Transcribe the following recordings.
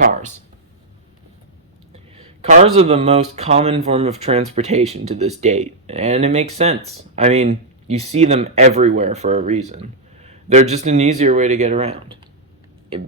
Cars. Cars are the most common form of transportation to this date, and it makes sense. I mean, you see them everywhere for a reason. They're just an easier way to get around.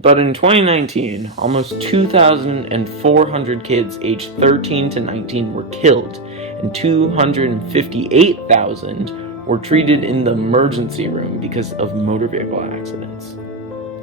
But in 2019, almost 2,400 kids aged 13 to 19 were killed, and 258,000 were treated in the emergency room because of motor vehicle accidents.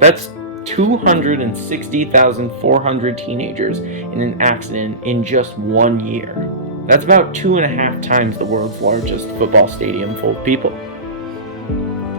That's 260,400 teenagers in an accident in just 1 year. That's about 2.5 times the world's largest football stadium full of people.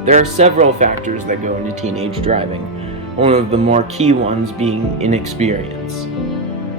There are several factors that go into teenage driving, one of the more key ones being inexperience.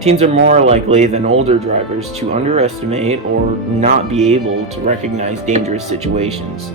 Teens are more likely than older drivers to underestimate or not be able to recognize dangerous situations.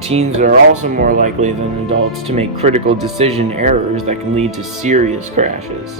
Teens are also more likely than adults to make critical decision errors that can lead to serious crashes.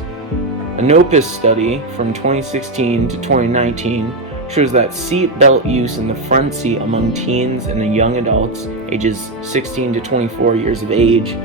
A NOPIS study from 2016 to 2019 shows that seat belt use in the front seat among teens and young adults ages 16 to 24 years of age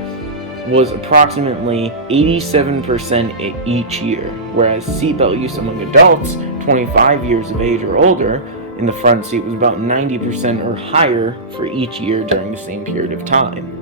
was approximately 87% each year, whereas seatbelt use among adults 25 years of age or older in the front seat was about 90% or higher for each year during the same period of time.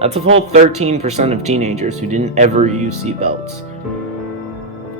That's a full 13% of teenagers who didn't ever use seatbelts.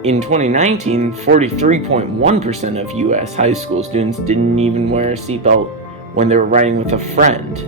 In 2019, 43.1% of U.S. high school students didn't even wear a seatbelt when they were riding with a friend.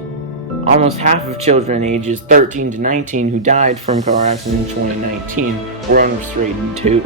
Almost half of children ages 13 to 19 who died from car accidents in 2019 were unrestrained too.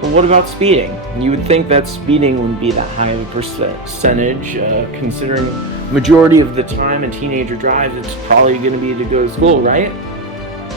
But what about speeding? You would think that speeding wouldn't be that high of a percentage, considering the majority of the time a teenager drives, it's probably going to be to go to school, right?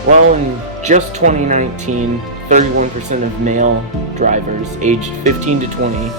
Well, in just 2019, 31% of male drivers aged 15 to 20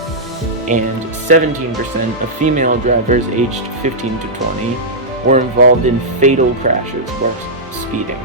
and 17% of female drivers aged 15 to 20 were involved in fatal crashes while speeding.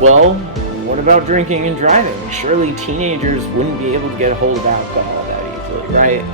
Well, what about drinking and driving? Surely teenagers wouldn't be able to get a hold of alcohol that easily, right?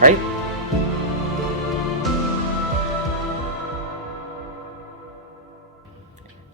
Right?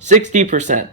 %.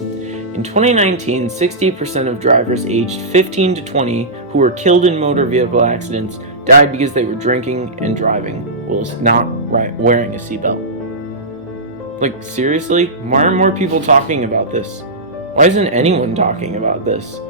In 2019, 60% of drivers aged 15 to 20 who were killed in motor vehicle accidents died because they were drinking and driving whilst not wearing a seatbelt. Like, seriously? Why aren't more people talking about this? Why isn't anyone talking about this?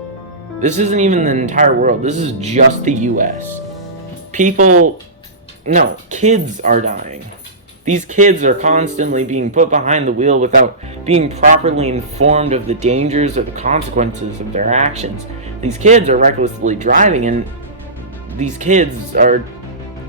This isn't even the entire world. This is just the US. Kids are dying. These kids are constantly being put behind the wheel without being properly informed of the dangers or the consequences of their actions. These kids are recklessly driving, and these kids are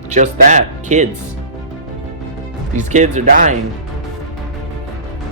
just that, kids. These kids are dying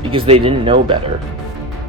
because they didn't know better.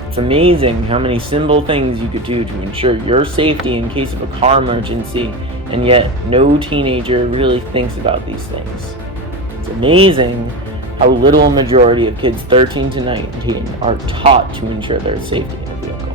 It's amazing how many simple things you could do to ensure your safety in case of a car emergency, and yet no teenager really thinks about these things. It's amazing how little a majority of kids 13 to 19 are taught to ensure their safety in a vehicle.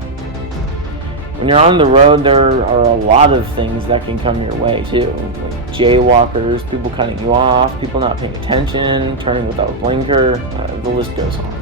When you're on the road, there are a lot of things that can come your way too, like jaywalkers, people cutting you off, people not paying attention, turning without a blinker, the list goes on.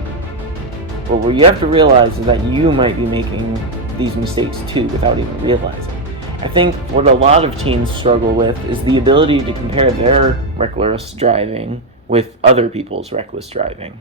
But what you have to realize is that you might be making these mistakes too without even realizing. I think what a lot of teens struggle with is the ability to compare their reckless driving with other people's reckless driving.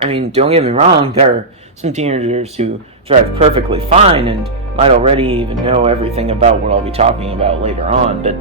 I mean, don't get me wrong, there are some teenagers who drive perfectly fine and might already even know everything about what I'll be talking about later on, but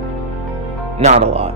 not a lot.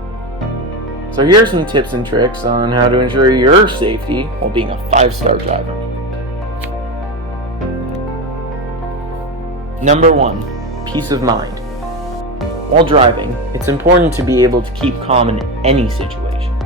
So here are some tips and tricks on how to ensure your safety while being a 5-star driver. Number 1. Peace of mind. While driving, it's important to be able to keep calm in any situation.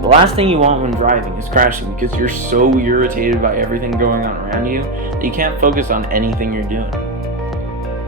The last thing you want when driving is crashing because you're so irritated by everything going on around you that you can't focus on anything you're doing.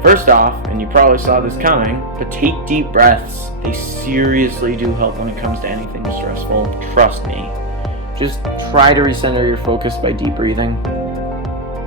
First off, and you probably saw this coming, but take deep breaths. They seriously do help when it comes to anything stressful. Trust me. Just try to recenter your focus by deep breathing.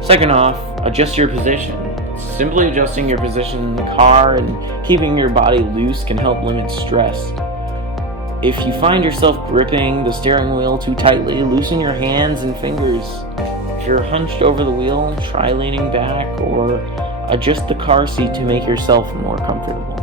Second off, adjust your position. Simply adjusting your position in the car and keeping your body loose can help limit stress. If you find yourself gripping the steering wheel too tightly, loosen your hands and fingers. If you're hunched over the wheel, try leaning back or adjust the car seat to make yourself more comfortable.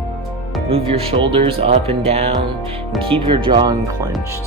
Move your shoulders up and down and keep your jaw unclenched.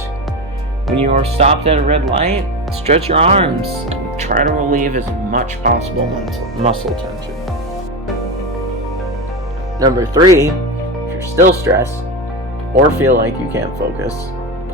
When you are stopped at a red light, stretch your arms and try to relieve as much possible muscle tension. Number 3, if you're still stressed or feel like you can't focus,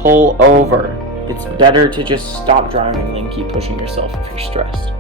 pull over. It's better to just stop driving than keep pushing yourself if you're stressed.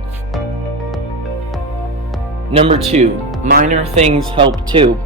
Number 2, minor things help too.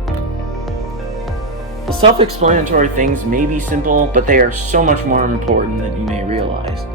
The self-explanatory things may be simple, but they are so much more important than you may realize.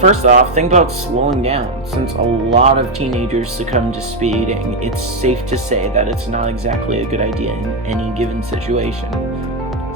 First off, think about slowing down. Since a lot of teenagers succumb to speeding, it's safe to say that it's not exactly a good idea in any given situation.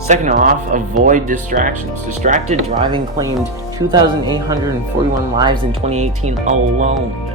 Second off, avoid distractions. Distracted driving claimed 2,841 lives in 2018 alone.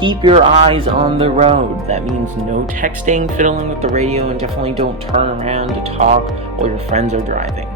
Keep your eyes on the road. That means no texting, fiddling with the radio, and definitely don't turn around to talk while your friends are driving.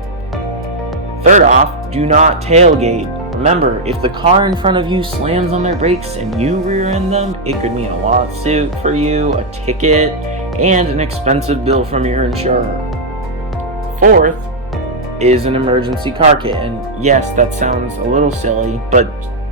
Third off, do not tailgate. Remember, if the car in front of you slams on their brakes and you rear-end them, it could mean a lawsuit for you, a ticket, and an expensive bill from your insurer. Fourth is an emergency car kit. And yes, that sounds a little silly, but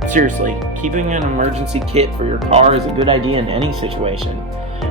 seriously, keeping an emergency kit for your car is a good idea in any situation.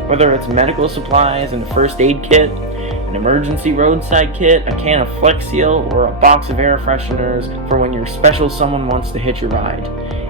Whether it's medical supplies and a first aid kit, an emergency roadside kit, a can of Flex Seal, or a box of air fresheners for when your special someone wants to hitch a ride.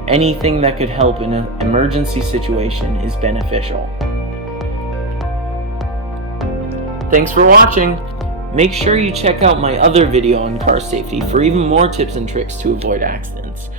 Anything that could help in an emergency situation is beneficial. Thanks for watching! Make sure you check out my other video on car safety for even more tips and tricks to avoid accidents.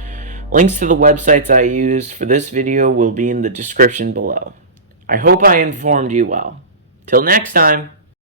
Links to the websites I used for this video will be in the description below. I hope I informed you well. Till next time!